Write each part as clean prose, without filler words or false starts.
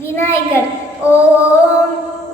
വിനായകൻ. ഓം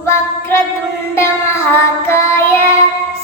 വക്രതുണ്ട മഹാകായ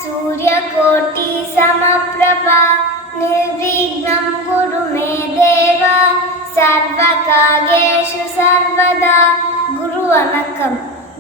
സൂര്യകോടി സമപ്രഭ നിർവിഘ്നം കുരു മേ ദേവ സർവകാര്യേഷു സർവദാ. ഗുരു വണക്കം.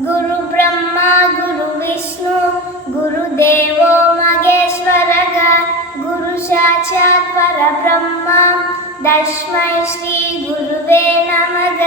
ഗുരു ബ്രഹ്മ ഗുരു വിഷ്ണു ഗുരുദേവോ മഹേശ്വരഃ ഗുരു സാക്ഷാത് പരബ്രഹ്മ തസ്മൈ ശ്രീ ഗുരുവേ നമഃ.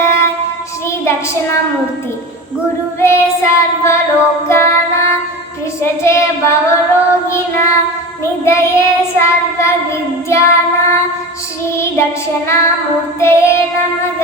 ശ്രീ ദക്ഷിണാമൂർത്തി. ഗുരുവേ സർവലോകാനാം ഭിഷജേ ഭവരോഗിണാം നിധയേ സർവവിദ്യാനാം ശ്രീ ദക്ഷിണാമൂർത്തയേ നമഃ.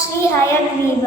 ശ്രീ ഹയഗ്രീവ.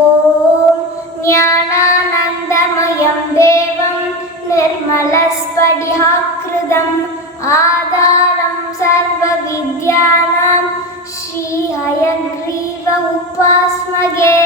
ഓം ജ്ഞാനാനന്ദമയം ദേവം നിർമ്മലസ്ഫടികാകൃതിം ആധാരം സർവവിദ്യാനാം ശ്രീ ഹയഗ്രീവ ഉപാസ്മഹേ.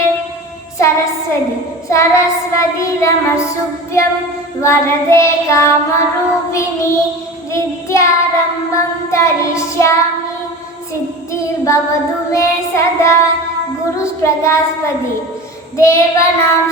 സരസ്വതി. സരസ്വതി നമസ്തുഭ്യം വരദേ കാമരൂപിണി വിദ്യാരംഭം കരിഷ്യാമി സിദ്ധിർഭവതു മേ സദാ. ഗുരു പ്രകാശപതി. ദേവനാം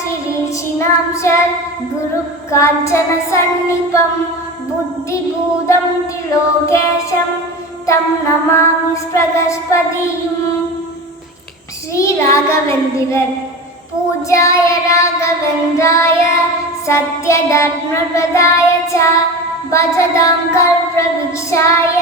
ശിരീഷിനാം ഗുരു കാഞ്ചന സന്നിപം ബുദ്ധിഭൂതം ത്രിലോകേശം തം നമാമി പ്രകാശപതിയും. ശ്രീ രാഘവേന്ദ്രൻ. പൂജായ രാഘവേന്ദ്രായ സത്യധർമ്മപ്രദായ ച ഭജതാം കൽപ്രവൃക്ഷായ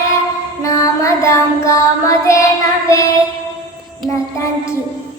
നാമതാം കാമധേനവേ. Thank you.